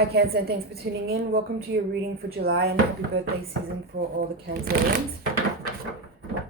Hi Cancer, and thanks for tuning in. Welcome to your reading for July and happy birthday season for all the Cancerians.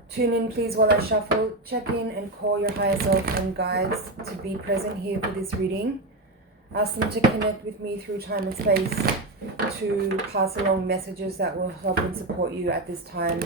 Tune in please while I shuffle. Check in and call your higher self and guides to be present here for this reading. Ask them to connect with me through time and space to pass along messages that will help and support you at this time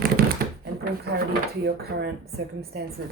and bring clarity to your current circumstances.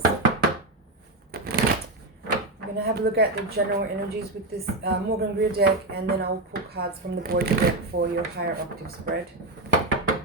I'm going to have a look at the general energies with this Morgan Greer deck, and then I'll pull cards from the Voyager deck for your higher octave spread. Alright,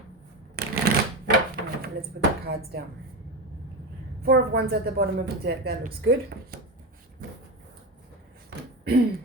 let's put the cards down. 4 of Wands at the bottom of the deck, that looks good. I'm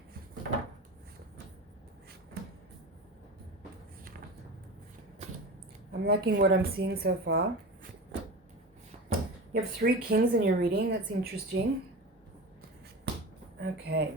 liking what I'm seeing so far. You have 3 Kings in your reading, that's interesting. Okay.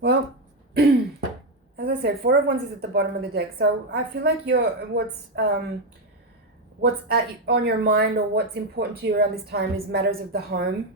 Well, as I said, 4 of Wands is at the bottom of the deck. So I feel like what's on your mind or what's important to you around this time is matters of the home,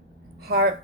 heart.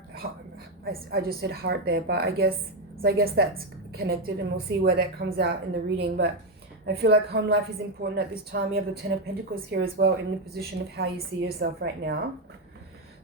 I just said heart there, but I guess that's connected, and we'll see where that comes out in the reading. But I feel like home life is important at this time. You have the 10 of Pentacles here as well in the position of how you see yourself right now.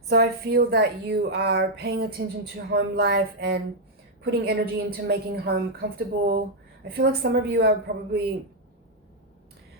So I feel that you are paying attention to home life and putting energy into making home comfortable. I feel like some of you are probably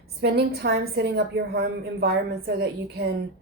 spending time setting up your home environment so that you can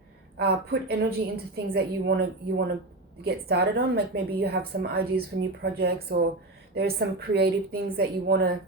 put energy into things that you want to get started on. Like maybe you have some ideas for new projects, or there's some creative things that you want to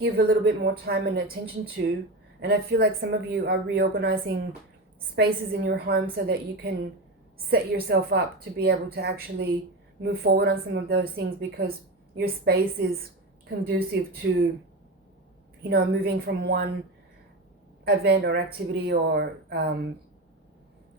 give a little bit more time and attention to. And I feel like some of you are reorganizing spaces in your home so that you can set yourself up to be able to actually move forward on some of those things, because your space is conducive to, you know, moving from one event or activity or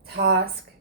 task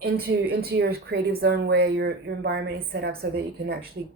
into your creative zone, where your environment is set up so that you can actually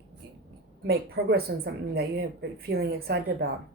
make progress on something that you're feeling excited about.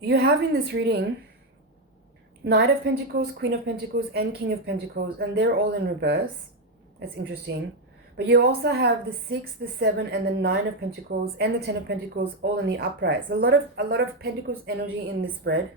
You have in this reading Knight of Pentacles, Queen of Pentacles, and King of Pentacles, and they're all in reverse. That's interesting. But you also have the 6, the 7, and the 9 of Pentacles, and the 10 of Pentacles all in the uprights. A lot of Pentacles energy in this spread.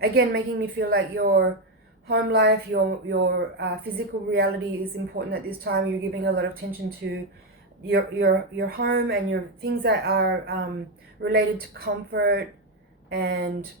Again, making me feel like your home life, your physical reality is important at this time. You're giving a lot of attention to your home and your things that are related to comfort and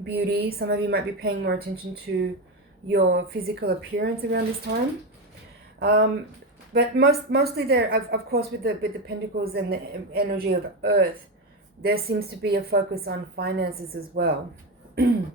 beauty. Some of you might be paying more attention to your physical appearance around this time. But mostly there, of course, with the Pentacles and the energy of Earth, there seems to be a focus on finances as well. And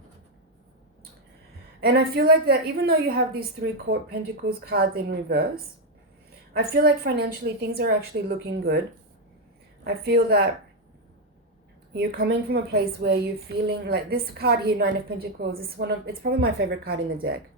I feel like that even though you have these 3 Court Pentacles cards in reverse, I feel like financially things are actually looking good. I feel that you're coming from a place where you're feeling like this card here, 9 of Pentacles, it's probably my favorite card in the deck.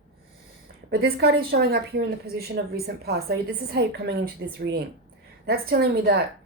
But this card is showing up here in the position of recent past. So this is how you're coming into this reading. That's telling me that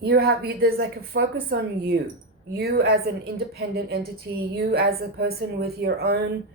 there's like a focus on you. You as an independent entity, you as a person with your own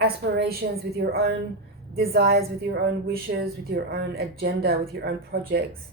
aspirations, with your own desires, with your own wishes, with your own agenda, with your own projects,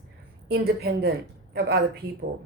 independent of other people.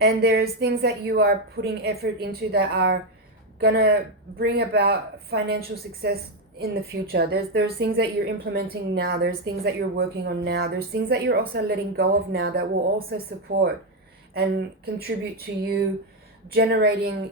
And there's things that you are putting effort into that are gonna bring about financial success in the future. There's things that you're implementing now. There's things that you're working on now. There's things that you're also letting go of now that will also support and contribute to you generating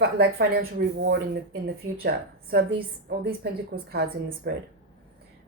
like financial reward in the future. So all these Pentacles cards in the spread.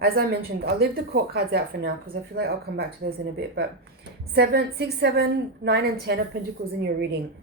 As I mentioned, I'll leave the Court cards out for now because I feel like I'll come back to those in a bit. But 6, 7, 9, and 10 of Pentacles in your reading.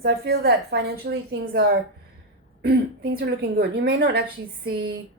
So I feel that financially things are looking good. You may not actually see,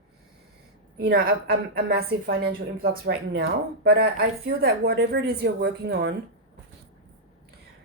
you know, a massive financial influx right now, but I feel that whatever it is you're working on,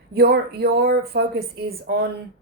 your focus is on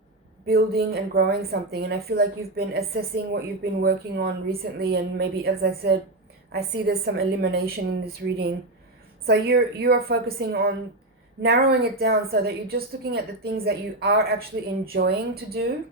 building and growing something. And I feel like you've been assessing what you've been working on recently, and maybe, as I said, I see there's some elimination in this reading. So you are focusing on narrowing it down so that you're just looking at the things that you are actually enjoying to do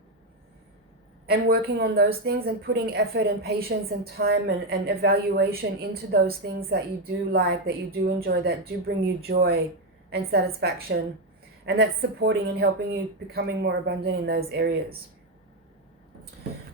and working on those things and putting effort and patience and time and evaluation into those things that you do like, that you do enjoy, that do bring you joy and satisfaction. And that's supporting and helping you becoming more abundant in those areas.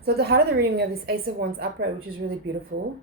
So at the heart of the reading, we have this Ace of Wands upright, which is really beautiful.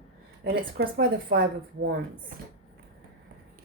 And it's crossed by the Five of Wands.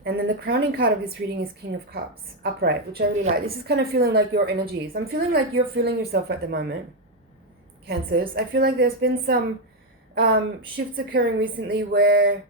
And then the crowning card of this reading is King of Cups, upright, which I really like. This is kind of feeling like your energies. I'm feeling like you're feeling yourself at the moment, Cancers. I feel like there's been some shifts occurring recently where,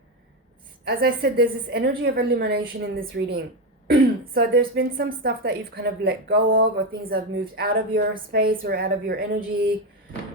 as I said, there's this energy of elimination in this reading. So there's been some stuff that you've kind of let go of, or things that have moved out of your space or out of your energy.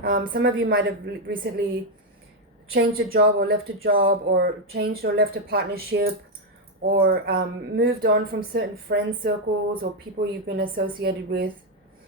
Some of you might have recently changed a job or left a job, or changed or left a partnership, or moved on from certain friend circles or people you've been associated with.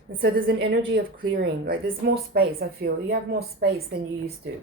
And so there's an energy of clearing. Like there's more space, I feel. You have more space than you used to.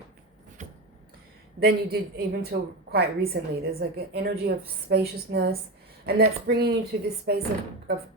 Than you did even till quite recently. There's like an energy of spaciousness. And that's bringing you to this space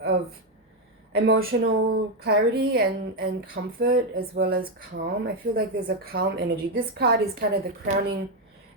of emotional clarity and comfort, as well as calm. I feel like there's a calm energy. This card is kind of the crowning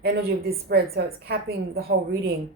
energy of this spread. So it's capping the whole reading,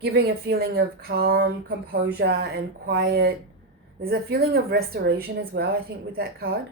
giving a feeling of calm, composure, and quiet. There's a feeling of restoration as well, I think, with that card.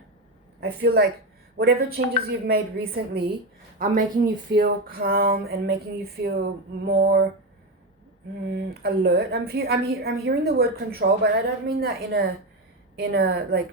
I feel like whatever changes you've made recently are making you feel calm and making you feel more alert. I'm hearing the word control, but I don't mean that in a like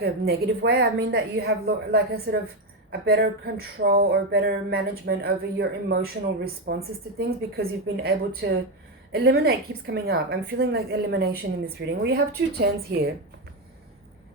a negative way. I mean that you have like a sort of a better control or better management over your emotional responses to things, because you've been able to eliminate. Keeps coming up. I'm feeling like elimination in this reading. Well, you have two tens here.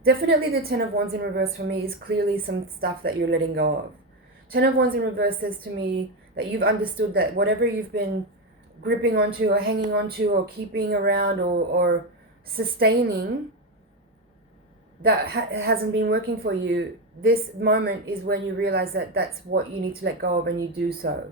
Definitely the Ten of Wands in reverse for me is clearly some stuff that you're letting go of. Ten of Wands in reverse says to me that you've understood that whatever you've been gripping onto or hanging onto or keeping around or sustaining that hasn't been working for you, this moment is when you realize that that's what you need to let go of, and you do so.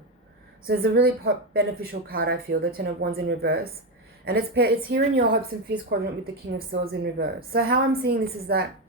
So it's a really beneficial card, I feel, the Ten of Wands in reverse. And it's here in your hopes and fears quadrant with the King of Swords in reverse. So how I'm seeing this is that,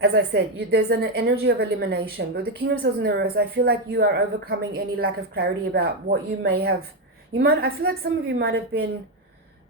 as I said, there's an energy of elimination. But the King of Swords in the reverse, I feel like you are overcoming any lack of clarity about what you may have. I feel like some of you might have been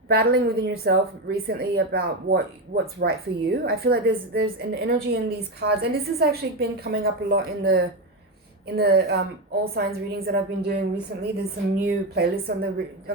battling within yourself recently about what's right for you. I feel like there's an energy in these cards, and this has actually been coming up a lot in the all signs readings that I've been doing recently. There's some new playlists on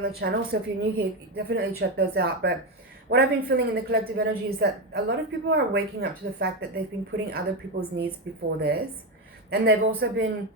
the channel, so if you're new here, definitely check those out. But what I've been feeling in the collective energy is that a lot of people are waking up to the fact that they've been putting other people's needs before theirs, and they've also been,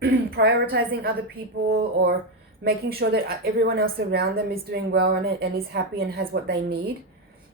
prioritizing other people, or making sure that everyone else around them is doing well and is happy and has what they need.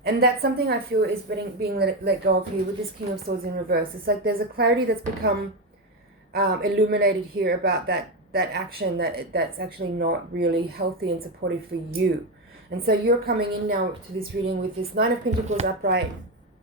And that's something I feel is being let go of here with this King of Swords in reverse. It's like there's a clarity that's become illuminated here about that action that's actually not really healthy and supportive for you. And so you're coming in now to this reading with this Nine of Pentacles upright,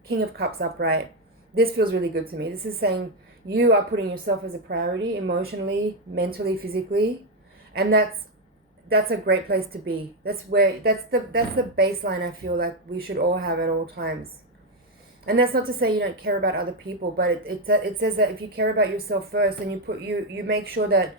King of Cups upright. This feels really good to me. This is saying you are putting yourself as a priority emotionally, mentally, physically. And that's a great place to be. That's the baseline I feel like we should all have at all times. And that's not to say you don't care about other people, but it says that if you care about yourself first, and you make sure that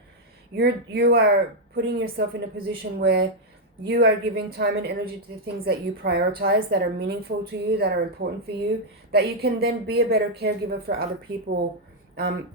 you are putting yourself in a position where you are giving time and energy to the things that you prioritize, that are meaningful to you, that are important for you, that you can then be a better caregiver for other people.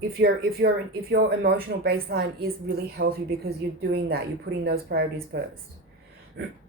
If your emotional baseline is really healthy, because you're doing that, you're putting those priorities first.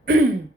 In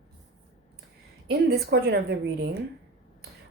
this quadrant of the reading,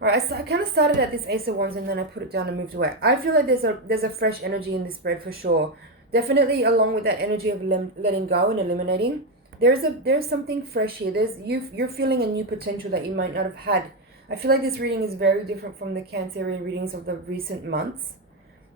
all right, I kind of started at this Ace of Wands, and then I put it down and moved away. I feel like there's a fresh energy in this spread for sure. Definitely, along with that energy of letting go and eliminating, there's something fresh here. You're feeling a new potential that you might not have had. I feel like this reading is very different from the Cancerian readings of the recent months.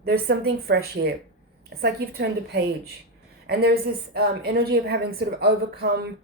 There's something fresh here. It's like you've turned a page. And there's this energy of having sort of overcome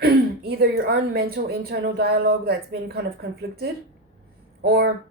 either your own mental internal dialogue that's been kind of conflicted, or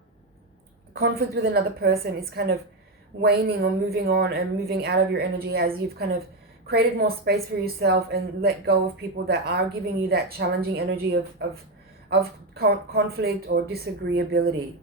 conflict with another person is kind of waning or moving on and moving out of your energy, as you've kind of created more space for yourself and let go of people that are giving you that challenging energy of of conflict or disagreeability.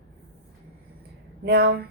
Now,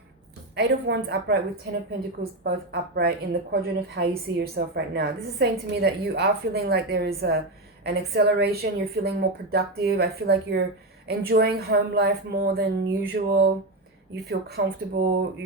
Eight of Wands upright with Ten of Pentacles both upright in the quadrant of how you see yourself right now. This is saying to me that you are feeling like there is an acceleration. You're feeling more productive. I feel like you're enjoying home life more than usual. You feel comfortable.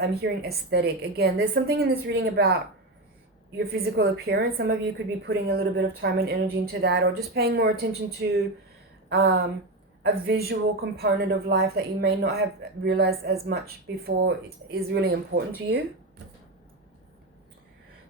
I'm hearing aesthetic. Again, there's something in this reading about your physical appearance. Some of you could be putting a little bit of time and energy into that, or just paying more attention to a visual component of life that you may not have realized as much before is really important to you.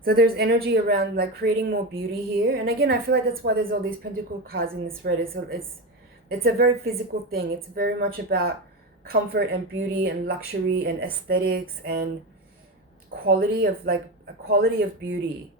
So there's energy around like creating more beauty here. And again, I feel like that's why there's all these pentacle cards in this red. It's a very physical thing. It's very much about comfort and beauty and luxury and aesthetics and quality of beauty.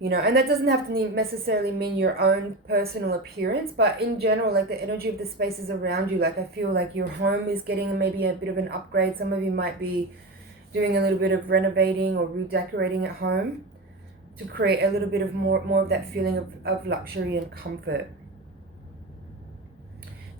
You know, and that doesn't have to necessarily mean your own personal appearance, but in general, like the energy of the spaces around you. Like I feel like your home is getting maybe a bit of an upgrade. Some of you might be doing a little bit of renovating or redecorating at home to create a little bit of more of that feeling of luxury and comfort.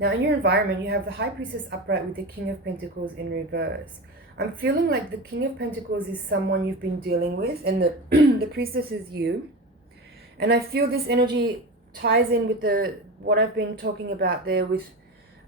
Now in your environment, you have the High Priestess upright with the King of Pentacles in reverse. I'm feeling like the King of Pentacles is someone you've been dealing with, and the the Priestess is you. And I feel this energy ties in with what I've been talking about there with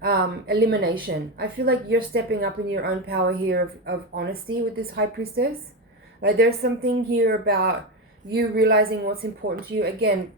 elimination. I feel like you're stepping up in your own power here of honesty with this High Priestess. Like there's something here about you realizing what's important to you. Again,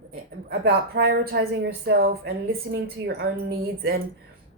about prioritizing yourself and listening to your own needs and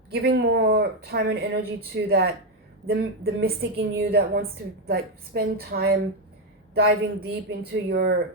giving more time and energy to that the mystic in you that wants to like spend time diving deep into your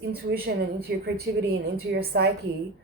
intuition and into your creativity and into your psyche.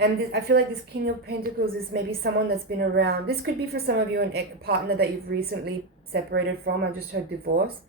And I feel like this King of Pentacles is maybe someone that's been around. This could be for some of you a partner that you've recently separated from. I just heard divorce.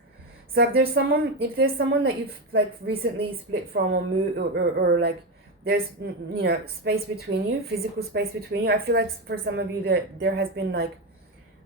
So if there's someone that you've like recently split from or moved or like there's, you know, space between you, physical space between you. I feel like for some of you that there has been like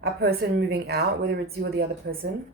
a person moving out, whether it's you or the other person.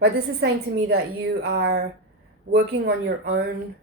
But this is saying to me that you are working on your own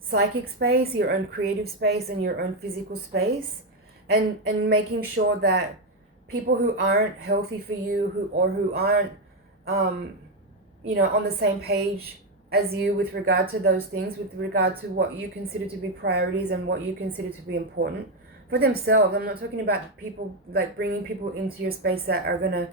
psychic space, your own creative space, and your own physical space, and making sure that people who aren't healthy for you, who aren't, you know, on the same page as you with regard to those things, with regard to what you consider to be priorities and what you consider to be important for themselves. I'm not talking about people, like bringing people into your space that are going to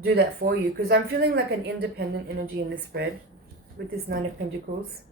do that for you, because I'm feeling like an independent energy in this spread with this Nine of Pentacles.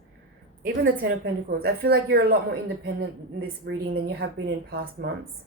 Even the Ten of Pentacles. I feel like you're a lot more independent in this reading than you have been in past months.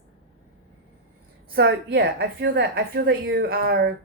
So yeah, I feel that you are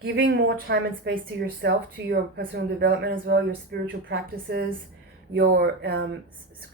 giving more time and space to yourself, to your personal development as well, your spiritual practices, your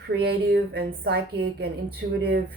creative and psychic and intuitive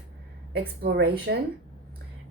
exploration,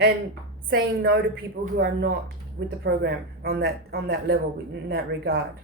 and saying no to people who are not with the program on that level, in that regard.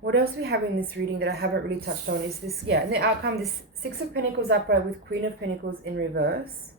What else we have in this reading that I haven't really touched on is this, in the outcome, this Six of Pentacles upright with Queen of Pentacles in reverse.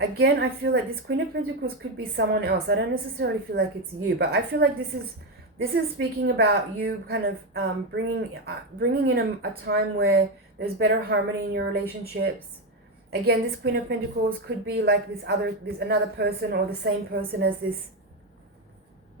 Again, I feel like this Queen of Pentacles could be someone else. I don't necessarily feel like it's you, but I feel like this is speaking about you kind of bringing in a time where there's better harmony in your relationships. Again, this Queen of Pentacles could be like this another person or the same person as this.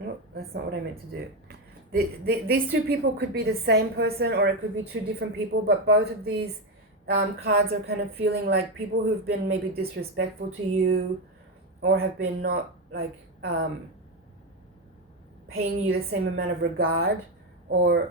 Oh, that's not what I meant to do. These two people could be the same person, or it could be two different people, but both of these cards are kind of feeling like people who've been maybe disrespectful to you, or have been not like paying you the same amount of regard, or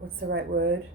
what's the right word?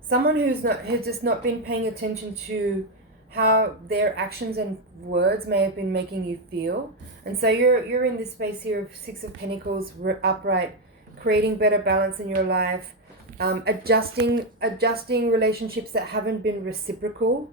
Someone who's just not been paying attention to how their actions and words may have been making you feel. And so you're in this space here of Six of Pentacles upright, creating better balance in your life, adjusting relationships that haven't been reciprocal,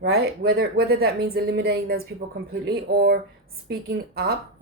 right? Whether that means eliminating those people completely, or speaking up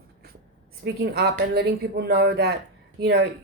and letting people know that, you know,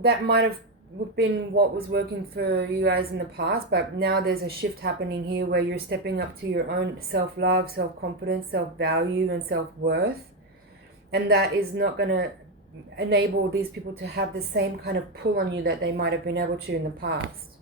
that might have been what was working for you guys in the past, but now there's a shift happening here where you're stepping up to your own self-love, self-confidence, self-value, and self-worth, and that is not going to enable these people to have the same kind of pull on you that they might have been able to in the past.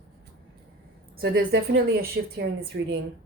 So there's definitely a shift here in this reading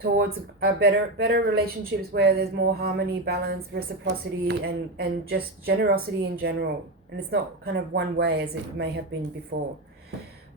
towards a better relationships where there's more harmony, balance, reciprocity, and just generosity in general. And it's not kind of one way as it may have been before.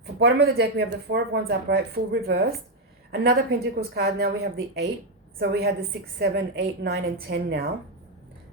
For bottom of the deck, we have the Four of Wands upright, full reversed. Another Pentacles card. Now we have the 8. So we had the 6, 7, 8, 9, and 10 now.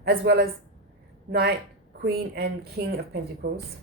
As well as Knight, Queen, and King of Pentacles.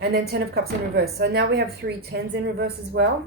And then 10 of Cups in reverse. So now we have 3 10s in reverse as well.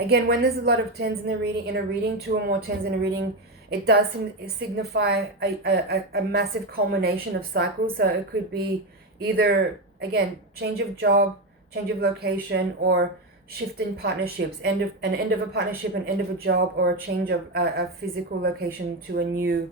Again, when there's a lot of 10s in a reading, 2 or more 10s in a reading, it does signify a massive culmination of cycles. So it could be either, again, change of job, change of location, or shift in partnerships, an end of a partnership, an end of a job, or a change of a physical location to a new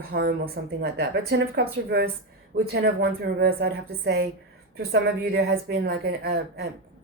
home or something like that. But 10 of Cups reverse with 10 of Wands in reverse, I'd have to say, for some of you, there has been like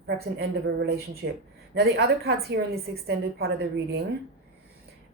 perhaps an end of a relationship. Now the other cards here in this extended part of the reading,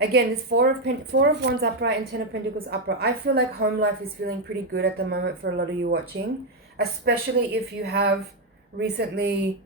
again, this Four of Wands upright and 10 of Pentacles upright. I feel like home life is feeling pretty good at the moment for a lot of you watching, especially if you have recently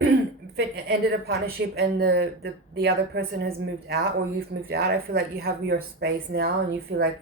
ended a partnership and the other person has moved out, or you've moved out. I feel like you have your space now and you feel like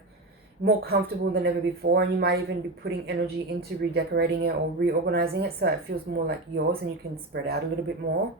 more comfortable than ever before, and you might even be putting energy into redecorating it or reorganizing it so it feels more like yours and you can spread out a little bit more.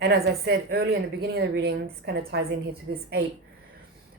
And as I said earlier in the beginning of the reading, this kind of ties in here to this 8.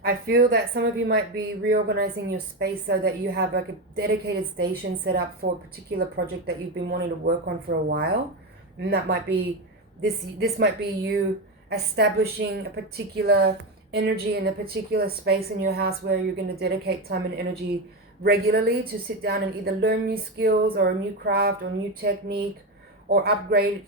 I feel that some of you might be reorganizing your space so that you have like a dedicated station set up for a particular project that you've been wanting to work on for a while. And that might be, this might be you establishing a particular energy in a particular space in your house where you're going to dedicate time and energy regularly to sit down and either learn new skills or a new craft or new technique, or upgrade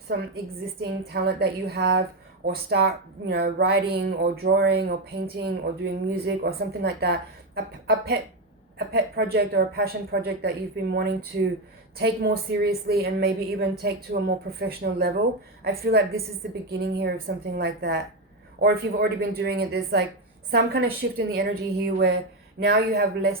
some existing talent that you have, or start, writing or drawing or painting or doing music or something like that. A pet project or a passion project that you've been wanting to take more seriously and maybe even take to a more professional level. I feel like this is the beginning here of something like that. Or if you've already been doing it, there's like some kind of shift in the energy here where now you have less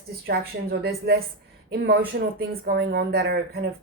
distractions, or there's less emotional things going on that are kind of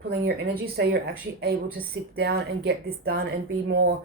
pulling your energy, so you're actually able to sit down and get this done and be more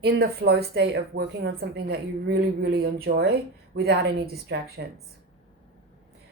in the flow state of working on something that you really, really enjoy without any distractions.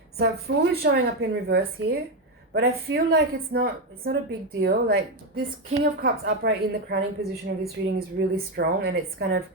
So Fool is showing up in reverse here, but I feel like it's not a big deal. Like this King of Cups upright in the crowning position of this reading is really strong, and it's kind of,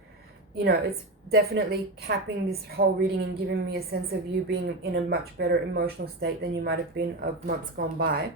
it's definitely capping this whole reading and giving me a sense of you being in a much better emotional state than you might have been of months gone by.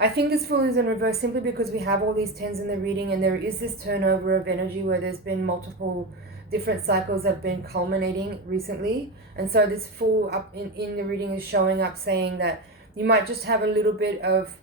I think this Fool is in reverse simply because we have all these 10s in the reading, and there is this turnover of energy where there's been multiple different cycles that have been culminating recently. And so this Fool up in the reading is showing up saying that you might just have a little bit of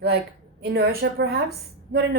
like inertia, perhaps, not in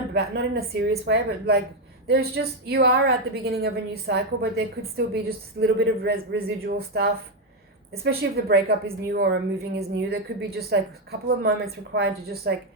a serious way, but like there's just, you are at the beginning of a new cycle, but there could still be just a little bit of residual stuff. Especially if the breakup is new or a moving is new, there could be just like a couple of moments required to just like,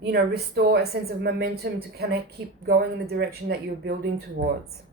restore a sense of momentum to kind of keep going in the direction that you're building towards.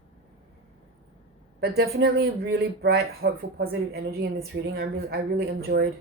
But definitely really bright, hopeful, positive energy in this reading. I really enjoyed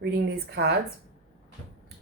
reading these cards.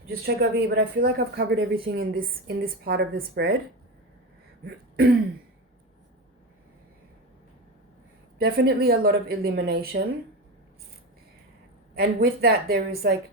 Just check over here, but I feel like I've covered everything in this part of the spread. Definitely a lot of elimination. And with that, there is like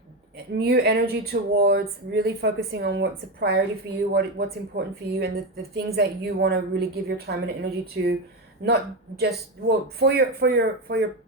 new energy towards really focusing on what's a priority for you, what's important for you, and the things that you want to really give your time and energy to, not just for your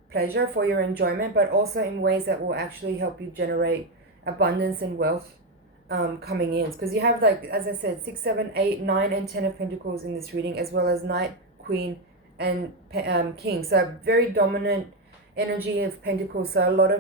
pleasure, for your enjoyment, but also in ways that will actually help you generate abundance and wealth coming in. Because you have, like, as I said, 6, 7, 8, 9, and 10 of Pentacles in this reading, as well as Knight, Queen, and King. So very dominant energy of Pentacles. So a lot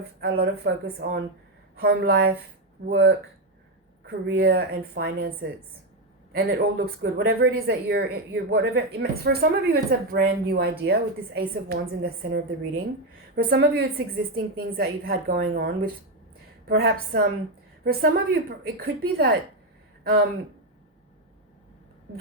of focus on home life, work, career, and finances. And it all looks good. Whatever it is that for some of you, it's a brand new idea with this Ace of Wands in the center of the reading. For some of you, it's existing things that you've had going on with perhaps for some of you, it could be that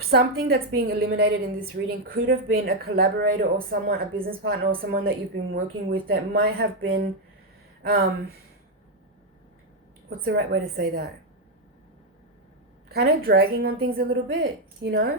something that's being eliminated in this reading could have been a collaborator or someone, a business partner or someone that you've been working with that might have been, what's the right way to say that? Kind of dragging on things a little bit, you know?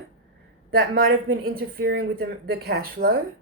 That might have been interfering with the cash flow.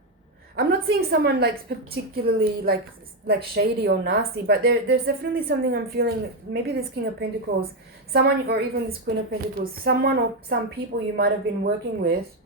I'm not seeing someone like particularly like shady or nasty, but there's definitely something I'm feeling. Maybe this King of Pentacles, someone, or even this Queen of Pentacles, someone or some people you might have been working with,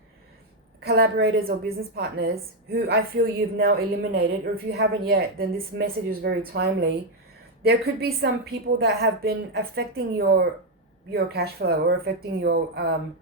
collaborators or business partners, who I feel you've now eliminated, or if you haven't yet, then this message is very timely. There could be some people that have been affecting your cash flow or affecting your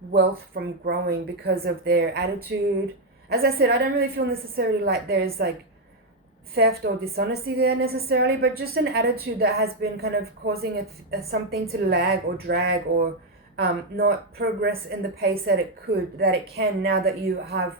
wealth from growing because of their attitude. As I said, I don't really feel necessarily like there's like theft or dishonesty there necessarily, but just an attitude that has been kind of causing something to lag or drag or not progress in the pace that it can, now that you have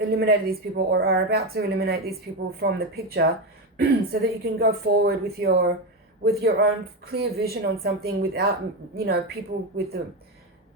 eliminated these people or are about to eliminate these people from the picture, so that you can go forward with your own clear vision on something without, you know, people with the...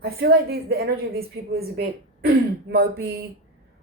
I feel like the energy of these people is a bit mopey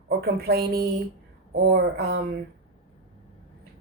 or complainy, or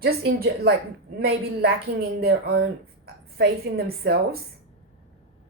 just like maybe lacking in their own faith in themselves,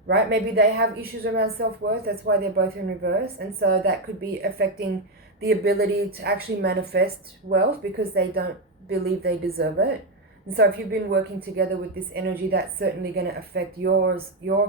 right? Maybe they have issues around self-worth. That's why they're both in reverse. And so that could be affecting the ability to actually manifest wealth because they don't believe they deserve it. And so if you've been working together with this energy, that's certainly going to affect your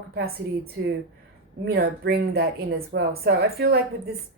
capacity to, you know, bring that in as well. So I feel like with this,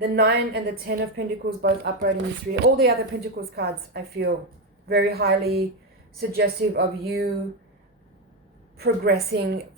the 9 and the 10 of Pentacles both upright in this reading, all the other Pentacles cards I feel very highly suggestive of you progressing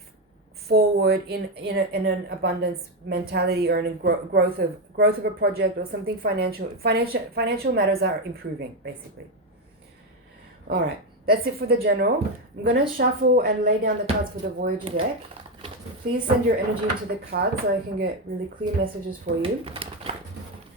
forward in an abundance mentality, or in a growth of a project or something. Financial matters are improving, basically. All right, that's it for the general. I'm going to shuffle and lay down the cards for the Voyager deck. Please send your energy into the cards so I can get really clear messages for you.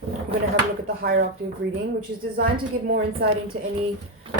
I'm going to have a look at the higher octave reading, which is designed to give more insight into any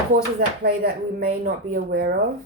forces at play that we may not be aware of.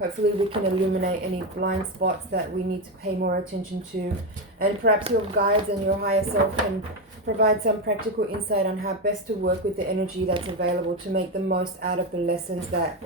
Hopefully we can illuminate any blind spots that we need to pay more attention to, and perhaps your guides and your higher self can provide some practical insight on how best to work with the energy that's available to make the most out of the lessons that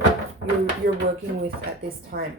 you're working with at this time.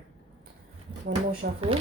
One more shuffle.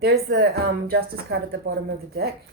There's the Justice card at the bottom of the deck.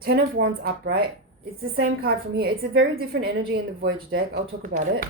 10 of Wands upright. It's the same card from here. It's a very different energy in the Voyager deck. I'll talk about it.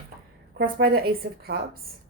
Crossed by the Ace of Cups.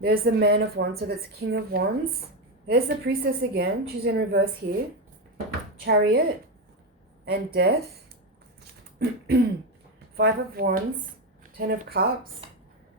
There's the Man of Wands, so that's King of Wands. There's the Priestess again. She's in reverse here. Chariot and Death. 5 of Wands. 10 of Cups.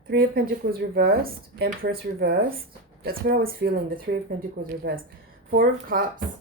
3 of Pentacles reversed. Empress reversed. That's what I was feeling, the 3 of Pentacles reversed. 4 of Cups.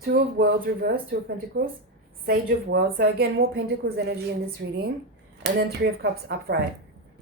2 of Worlds reversed. 2 of Pentacles. Sage of Worlds. So again, more Pentacles energy in this reading. And then 3 of Cups upright.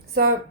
So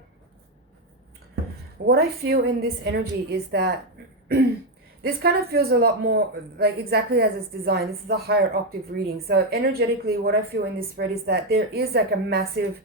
what I feel in this energy is that this kind of feels a lot more like exactly as it's designed. This is a higher octave reading. So energetically, what I feel in this spread is that there is like a massive...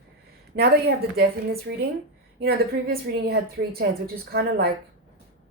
Now that you have the Death in this reading, you know, the previous reading you had 3 tens, which is kind of like...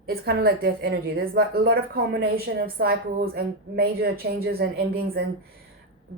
It's kind of like death energy. There's like a lot of culmination of cycles and major changes and endings and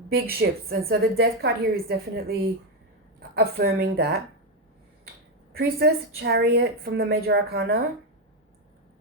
big shifts. And so the Death card here is definitely affirming that. Priestess, Chariot from the Major Arcana,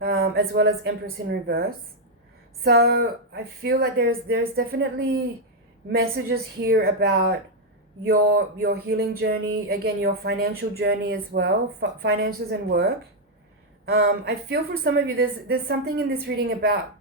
as well as Empress in reverse. So I feel like there's definitely messages here about your healing journey, again, your financial journey as well, finances and work. I feel for some of you, there's something in this reading about,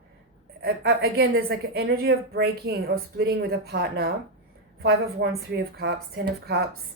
again, there's like an energy of breaking or splitting with a partner. 5 of Wands, 3 of Cups, 10 of Cups,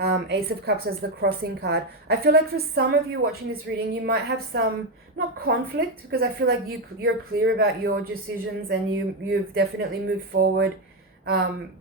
Ace of Cups as the crossing card. I feel like for some of you watching this reading, you might have some, not conflict, because I feel like you're clear about your decisions and you've definitely moved forward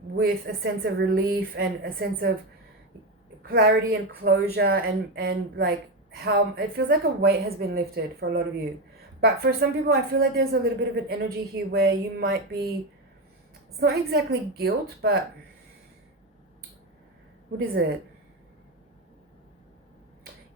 with a sense of relief and a sense of clarity and closure, and like how it feels like a weight has been lifted for a lot of you. But for some people, I feel like there's a little bit of an energy here where you might be, it's not exactly guilt, but what is it?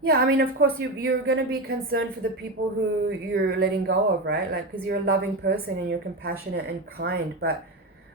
Yeah, I mean, of course, you're going to be concerned for the people who you're letting go of, right? Like, because you're a loving person and you're compassionate and kind. But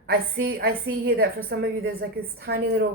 I see here that for some of you there's like this tiny little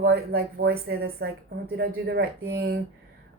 voice there that's like, oh, did I do the right thing?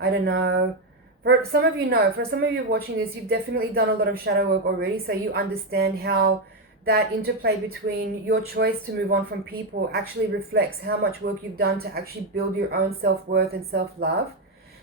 I don't know. For some of you, no. For some of you watching this, you've definitely done a lot of shadow work already, so you understand how that interplay between your choice to move on from people actually reflects how much work you've done to actually build your own self-worth and self-love.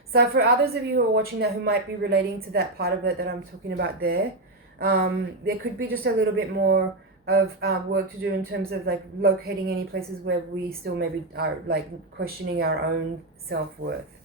So for others of you who are watching that who might be relating to that part of it that I'm talking about there could be just a little bit more of work to do in terms of like locating any places where we still maybe are like questioning our own self-worth.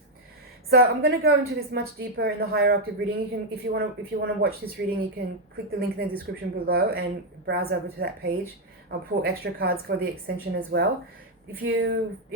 So I'm going to go into this much deeper in the higher octave reading. You can, if you want to watch this reading, you can click the link in the description below and browse over to that page. I'll pull extra cards for the extension as well. If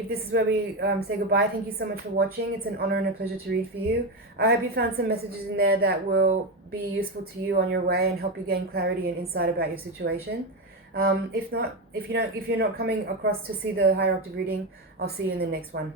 this is where we say goodbye, thank you so much for watching. It's an honor and a pleasure to read for you. I hope you found some messages in there that will be useful to you on your way and help you gain clarity and insight about your situation. If not, if you're not coming across to see the higher octave reading, I'll see you in the next one.